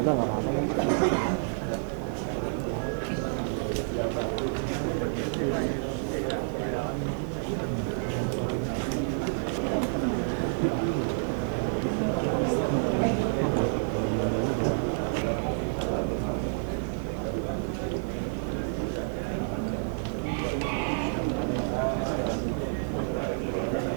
Ada nggak apa-apa.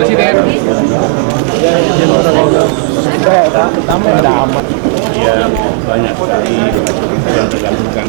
Presiden. Ya, banyak sekali yang dilakukan.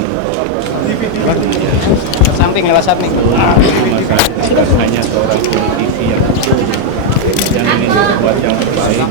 Samping lewat samping. Masyarakat hanya seorang politisi yang ingin berbuat yang terbaik.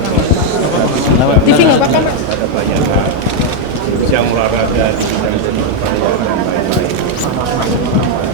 TV nggak apa-apa. Ada banyak hal. Yang olahraga di bidang seni budaya dan lain-lain.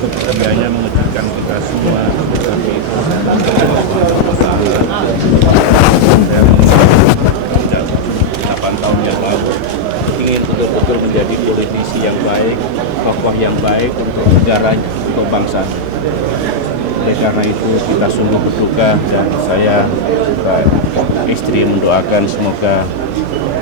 Sebenarnya mengejutkan kita semua, tapi itu saya 8 tahun yang lalu ingin betul-betul menjadi politisi yang baik, tokoh yang baik untuk negara, untuk bangsa. Oleh karena itu kita sungguh berduka dan saya juga istri mendoakan semoga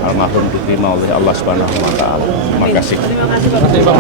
almarhum diterima oleh Allah Subhanahu wa taala. Terima kasih. Terima kasih Pak Presiden.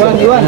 Iwan,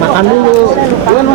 makan dulu. Iwan.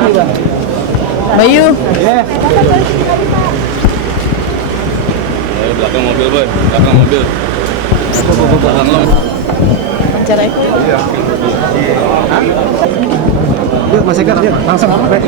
Bayu. Belakang mobil, boy. Belakang mobil. Acara itu. Yuk, Mas Eka, yuk, langsung. Langsung. Mas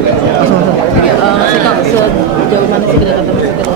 Eka, sejauh mana sih kedekatan Mas Eka dengan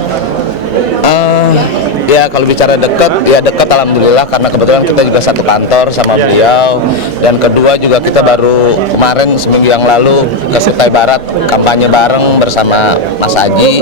Ya kalau bicara dekat, ya dekat alhamdulillah karena kebetulan kita juga satu kantor sama beliau, dan kedua juga kita baru kemarin seminggu yang lalu ke Kutai Barat kampanye bareng bersama Mas Aji,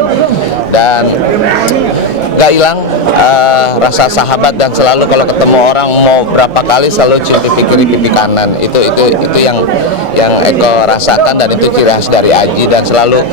dan gak hilang rasa sahabat, dan selalu kalau ketemu orang mau berapa kali selalu cium pipi kiri pipi kanan. Itu yang Eko rasakan, dan itu ciri khas dari Aji, dan selalu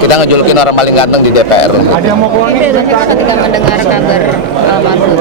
kita ngejulukin orang paling ganteng di DPR. ketika mendengar kabar almarhum?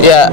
Ya,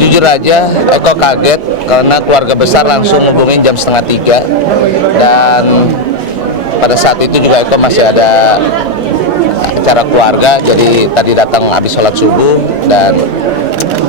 jujur aja Eko kaget karena keluarga besar langsung hubungin jam 2:30, dan pada saat itu juga Eko masih ada acara keluarga, jadi tadi datang habis sholat subuh, dan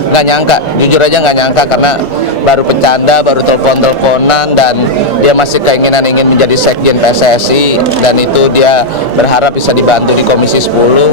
nggak nyangka, jujur aja nggak nyangka karena baru bercanda, baru telepon-teleponan, dan dia masih keinginan ingin menjadi sekjen PSSI, dan itu dia berharap bisa dibantu di Komisi 10.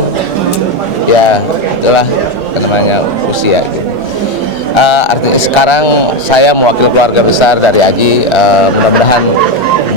Ya itulah namanya usia gitu. Artinya sekarang saya mewakili keluarga besar dari Aji, mudah-mudahan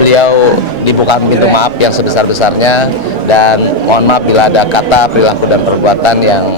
beliau dibuka pintu maaf yang sebesar-besarnya, dan mohon maaf bila ada kata, perilaku, dan perbuatan yang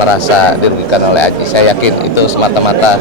merasa dirugikan oleh Aji. Saya yakin itu semata-mata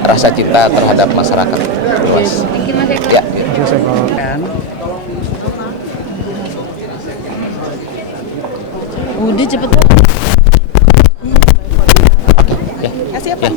rasa cinta terhadap masyarakat luas. Ya. Udah cepet Ya.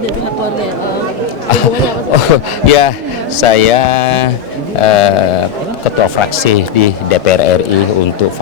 dari pihak keluarga hubungannya apa sih? Ya, saya ketua fraksi di DPR RI untuk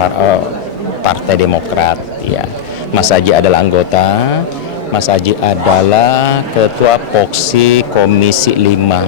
Partai Demokrat. Ya, Mas Aji adalah anggota. Mas Aji adalah ketua Poksi Komisi 5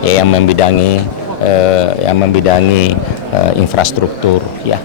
ya, yang membidangi infrastruktur. Ya,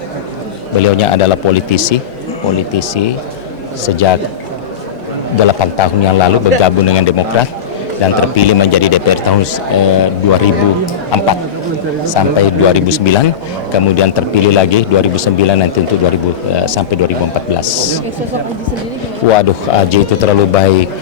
beliaunya adalah politisi sejak 8 tahun yang lalu bergabung dengan Demokrat dan terpilih menjadi DPR tahun 2004 sampai 2009, kemudian terpilih lagi 2009 nanti untuk sampai 2014. Waduh, Aji itu terlalu baik,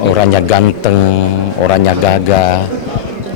orangnya ganteng, orangnya gagah,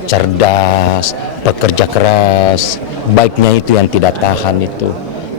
cerdas, pekerja keras, baiknya itu yang tidak tahan itu.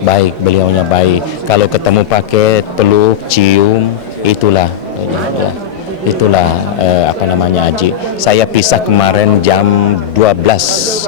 Baik, beliaunya baik. Kalau ketemu paket, peluk, cium, itulah apa namanya Aji. Saya pisah kemarin jam 12.00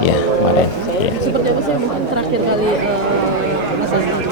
ya kemarin. Ya. Seperti apa sih mungkin terakhir kali Mas Aji?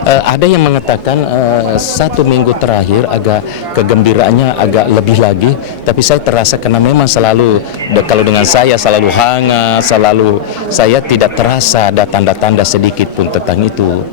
Ada yang mengatakan 1 minggu terakhir agak kegembiraannya agak lebih lagi, tapi saya terasa karena memang selalu kalau dengan saya selalu hangat, selalu saya tidak terasa ada tanda-tanda sedikit pun tentang itu.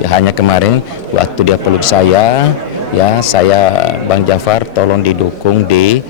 Ya, hanya kemarin waktu dia peluk saya, ya saya Bang Jafar tolong didukung di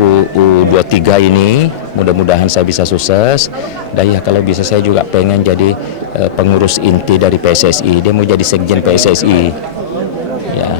U23 ini, mudah-mudahan saya bisa sukses. Dan ya kalau bisa saya juga pengen jadi pengurus inti dari PSSI, dia mau jadi sekjen PSSI ya.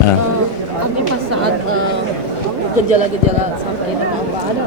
Nanti pas saat gejala-gejala sampai itu apa ada?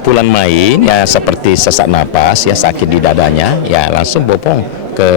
Pulang main ya seperti sesak napas ya, sakit di dadanya ya, langsung bopong ke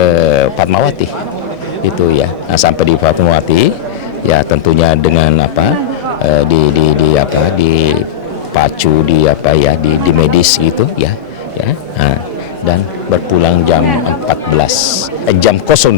Fatmawati itu ya. Nah, sampai di Fatmawati ya tentunya dengan dipacu di medis gitu ya. Nah, dan berpulang jam jam 02.00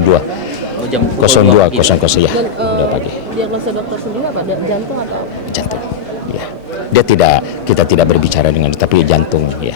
ya, udah pagi. Diagnosa dokter sendiri apa? Jantung atau apa? Jantung. Ya. Kita tidak berbicara dengan, tapi jantung ya.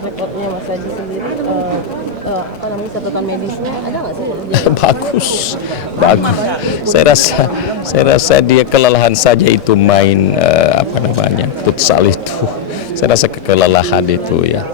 Rekodnya Mas Haji sendiri, catatan medisnya ada nggak sih? Bagus. Saya rasa dia kelelahan saja itu main futsal itu. Saya rasa kelelahan itu ya.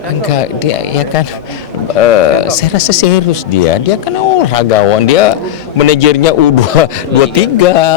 Enggak, dia ya kan, saya rasa serius dia kan olahragawan, dia manajernya U23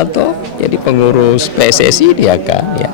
atau jadi pengurus PSSI dia kan ya.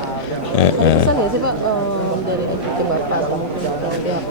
Pesan nggak sih Pak dari ke Bapak atau mungkin pihak?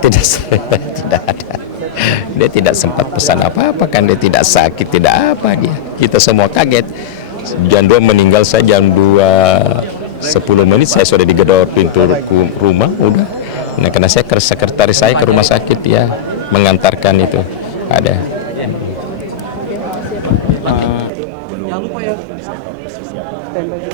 Tidak ada. Dia tidak sempat pesan apa-apa kan, dia tidak sakit, tidak apa dia. Kita semua kaget. Jam 2 meninggal saya jam 2:10 saya sudah digedor pintu rumah udah. Nah, karena saya sekretaris saya ke rumah sakit ya mengantarkan itu ada.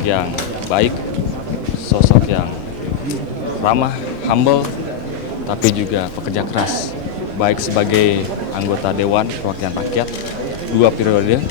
Yang baik, sosok yang ramah, humble, tapi juga pekerja keras, baik sebagai anggota Dewan Perwakilan Rakyat 2 periode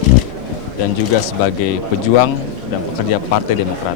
dan juga sebagai pejuang dan pekerja Partai Demokrat.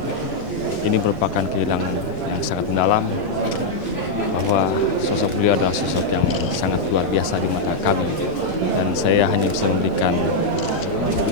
Ini merupakan kehilangan yang sangat mendalam, bahwa sosok beliau adalah sosok yang sangat luar biasa di mata kami, dan saya hanya bisa memberikan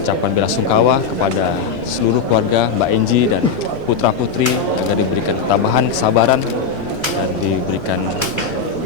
ucapan bela sungkawa kepada seluruh keluarga Mbak Enji dan putra-putri agar diberikan ketabahan, kesabaran, dan diberikan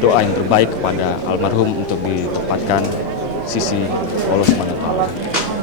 doa yang terbaik kepada almarhum untuk ditempatkan sisi Allah SWT.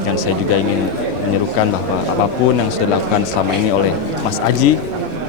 Dan saya juga ingin menyerukan bahwa apapun yang sudah dilakukan selama ini oleh Mas Aji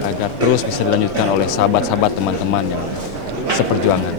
agar terus bisa dilanjutkan oleh sahabat-sahabat teman-teman yang seperjuangan.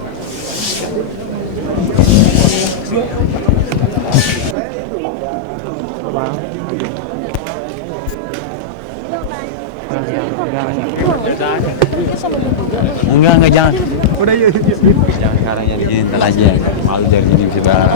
Enggak, jangan. Udah yuk. Jangan sekarang jadi gini, ntar aja. Malu jadi gini sudah.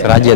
Tar aja.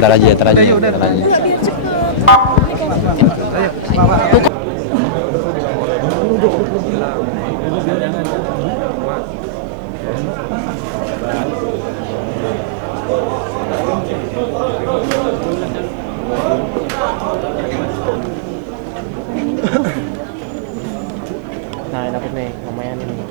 Nah, dapat nih, lumayan ini.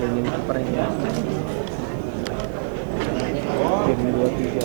Ini apa ini? Game 23.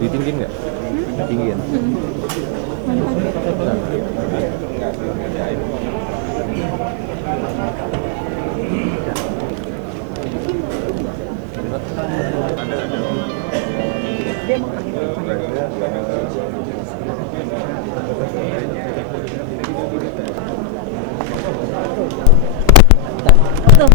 Ditinggiin nggak? Tinggiin.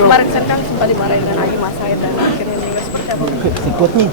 Kemarin saya kan sempat dimarahin lagi Mas Said dan akhirnya juga seperti apa? Ikutnya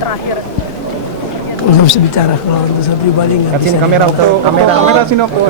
Terakhir. Nggak bisa bicara kalau untuk saya pribadi nggak bisa. Sini kamera sini aku.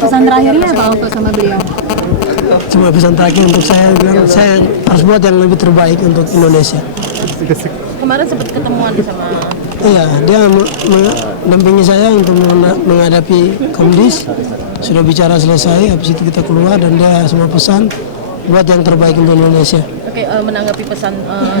Pesan terakhirnya apa untuk sama beliau? Cuma pesan terakhir untuk saya bilang saya harus buat yang lebih terbaik untuk Indonesia. Kemarin sempat ketemuan sama. Iya, dia mendampingi saya untuk menghadapi Komdis. Sudah bicara selesai, habis itu kita keluar dan dia semua pesan buat yang terbaik untuk Indonesia. Oke, menanggapi pesan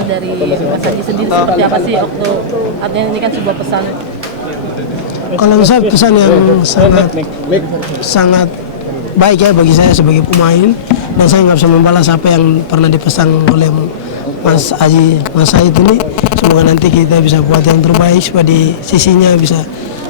dari Mas Haji sendiri seperti apa sih waktu artinya ini kan sebuah pesan. Kalau saya pesan yang sangat baik ya bagi saya sebagai pemain, dan saya nggak bisa membalas apa yang pernah dipesan oleh Mas Haji, Mas Said ini. Semoga nanti kita bisa buat yang terbaik supaya di sisinya bisa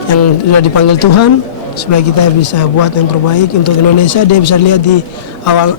yang sudah dipanggil Tuhan. supaya kita bisa buat yang terbaik untuk Indonesia. Dia bisa lihat di awal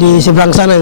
di seberang sana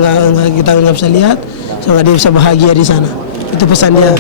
kita nggak bisa lihat, sehingga dia bisa bahagia di sana. Itu pesan dia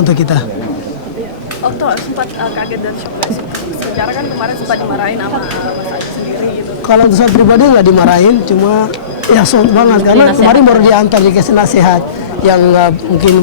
untuk kita. Okto sempat kaget dan shock gak sih? Secara kan kemarin sempat dimarahin sama Mas Aji sendiri gitu. Kalau untuk saya pribadi nggak dimarahin, cuma ya shock banget karena kemarin baru diantar dikasih nasihat yang nggak mungkin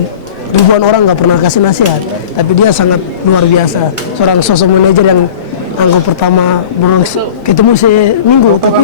ribuan orang nggak pernah kasih nasihat, tapi dia sangat luar biasa, seorang sosok manajer yang angka pertama baru ketemu seminggu, tapi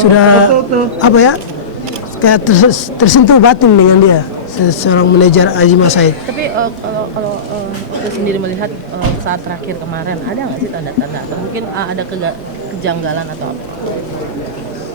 sudah apa ya kayak tersentuh batin dengan dia, seorang manajer Azima Said. Tapi kalau Okto sendiri melihat saat terakhir kemarin, ada nggak sih tanda-tanda atau mungkin ada kejanggalan atau apa?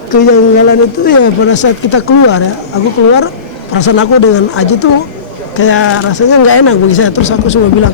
Kejanggalan itu ya pada saat kita keluar ya, aku keluar, perasaan aku dengan Aji tuh kayak rasanya nggak enak bagi saya. Terus aku cuma bilang,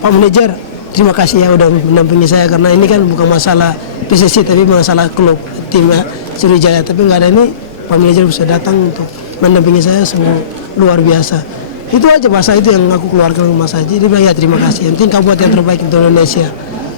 Pak Manajer, terima kasih ya udah mendampingi saya, karena ini kan bukan masalah PSSI tapi masalah klub tim ya, Sriwijaya. Tapi nggak ada ini, Pak Manajer bisa datang untuk mendampingi saya, semua luar biasa. Itu aja bahasa itu yang aku keluarkan ke Mas Haji. Dia bilang ya terima kasih, yang penting kamu buat yang terbaik untuk Indonesia.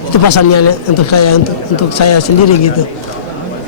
Itu pesannya untuk saya, untuk saya sendiri gitu.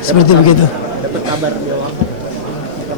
Seperti begitu. Dapat kabar dia wafat?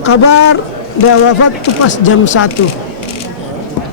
Kabar dia wafat itu pas jam 1.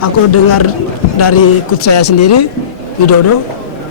Aku dengar dari coach saya sendiri, Widodo,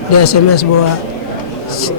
dia SMS bahwa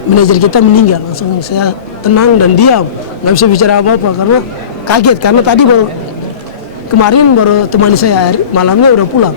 manajer kita meninggal. Langsung saya tenang dan diam, nggak bisa bicara apa-apa karena kaget, karena tadi kemarin baru temani saya malamnya udah pulang,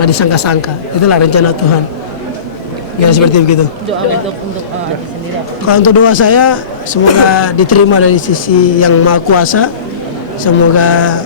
nggak disangka-sangka. Itulah rencana Tuhan. Ya seperti begitu. Doa untuk Aji sendiri apa? Kalau untuk doa saya, semoga diterima dari sisi yang Maha Kuasa. Semoga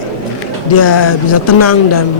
dia bisa tenang dan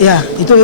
ya itu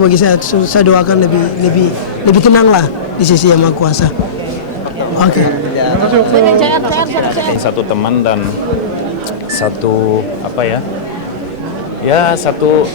bagi saya doakan lebih tenang lah di sisi yang Maha Kuasa. Oke. Satu teman dan satu apa ya? Ya satu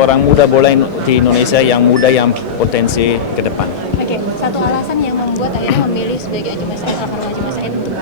orang muda bola di Indonesia yang muda yang potensi ke depan. Oke, satu alasan yang membuat akhirnya memilih sebagai Azima Said, Almarhum Azima Said untuk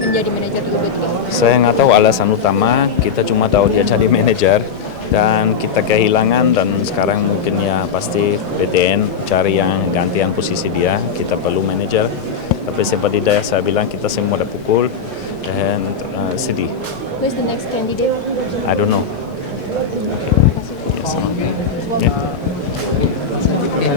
menjadi manajer di U23. Saya nggak tahu alasan utama, kita cuma tahu dia jadi manajer dan kita kehilangan, dan sekarang mungkin ya pasti PTN cari yang gantian posisi dia, kita perlu manajer. Tapi seperti saya bilang, kita semua ada pukul dan sedih. Who is the next candidate? I don't know.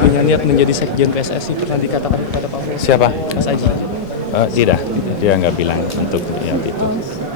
Punya niat menjadi sekjen PSSI, pernah dikatakan kepada Pak Presiden? Siapa? Mas Aji. Tidak, dia nggak bilang untuk yang itu.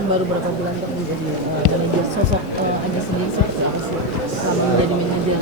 Baru berapa bulan menjadi manajer, sosok Aji sendiri seperti apa sih selama menjadi manajer?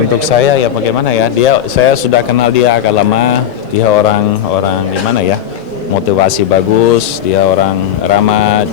Untuk saya ya bagaimana ya, saya sudah kenal dia agak lama. Dia orang gimana ya, motivasi bagus, dia orang ramah.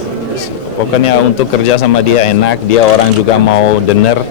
Pokoknya untuk kerja sama dia enak, dia orang juga mau dengar,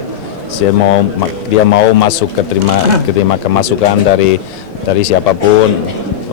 dia mau masuk terima kemasukan dari siapapun.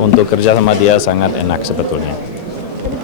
Untuk kerja sama dia sangat enak sebetulnya. Tapi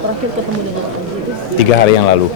terakhir ketemu dengan Aji itu 3 hari yang lalu.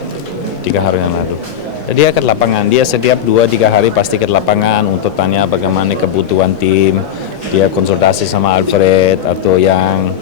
Dia ke lapangan, dia setiap 2-3 hari pasti ke lapangan untuk tanya bagaimana kebutuhan tim. Dia konsultasi sama Alfred atau yang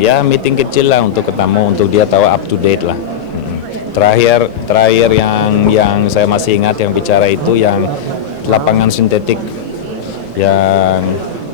ya meeting kecil lah untuk ketemu, untuk dia tahu up to date lah. Terakhir yang saya masih ingat yang bicara itu yang lapangan sintetik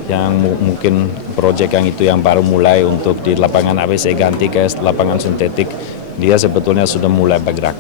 yang mungkin proyek yang itu yang baru mulai untuk di lapangan ABC ganti ke lapangan sintetik, dia sebetulnya sudah mulai bergerak.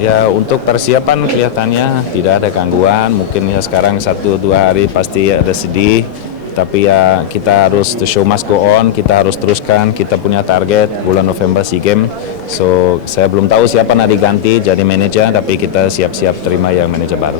Ya untuk persiapan kelihatannya tidak ada gangguan, mungkin ya sekarang 1-2 hari pasti ada sedih, tapi ya kita harus, the show must go on, kita harus teruskan, kita punya target bulan November SEA Games. So saya belum tahu siapa nanti ganti jadi manajer, tapi kita siap-siap terima yang manajer baru.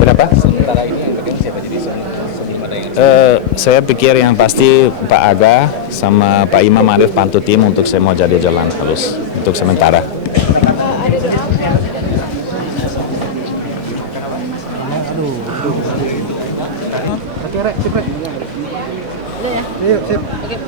Kenapa? Saya pikir yang pasti Pak Aga sama Pak Imam Arif bantu tim untuk saya mau jadi jalan halus untuk sementara. Oke,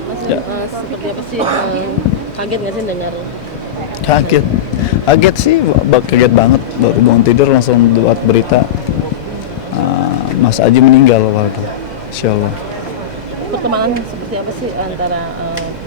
Mas, seperti apa sih, kaget nggak sih dengar? Kaget sih, kaget banget. Baru bangun tidur langsung buat berita Mas Aji meninggal waktu. Insya Allah. Perkembangan seperti apa sih antara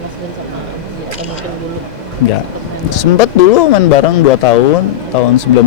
Mas Ben sama Aji, atau mungkin dulu? Enggak. Sempat dulu main bareng 2 tahun 96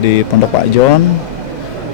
di Pondok Pak John.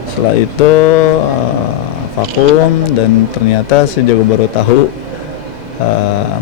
Setelah itu vakum dan ternyata saya juga baru tahu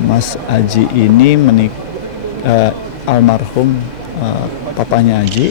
Mas Aji ini almarhum papanya Aji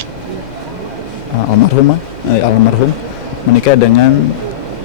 almarhum menikah dengan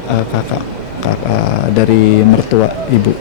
kakak dari mertua ibu.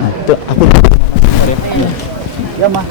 Nah, itu aku ya mah.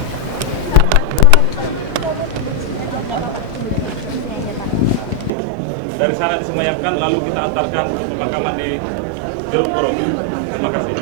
Dari sana disemayamkan, lalu kita antarkan ke pemakaman di Jeruk Purwo. Terima kasih.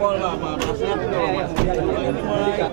jempol lah, masuk. Ini mulai.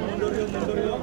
Mundur yuk.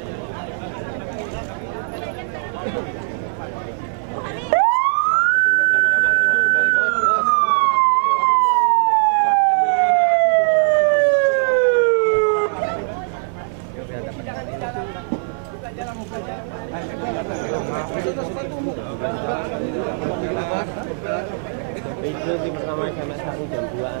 Itu tim pertama SMS hari jam 2-an.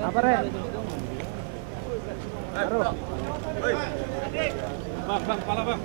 Apa Ren? Taruh. Bang, pala bang.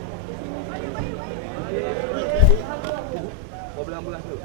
Mobil ambulans dulu.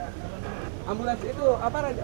Ambulans itu apa Ren?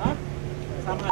Hah? Sama.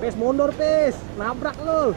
Pes mundur pes, nabrak lu.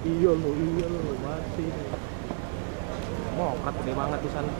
Iya lu, masih. Mokat gede banget di sana.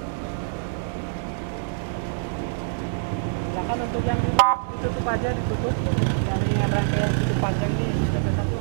Silakan untuk yang ditutup aja, ditutup. Yang rangkaian tutup panjang ini satu.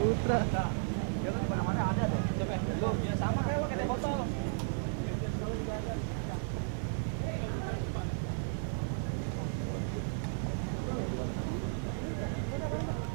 Putra.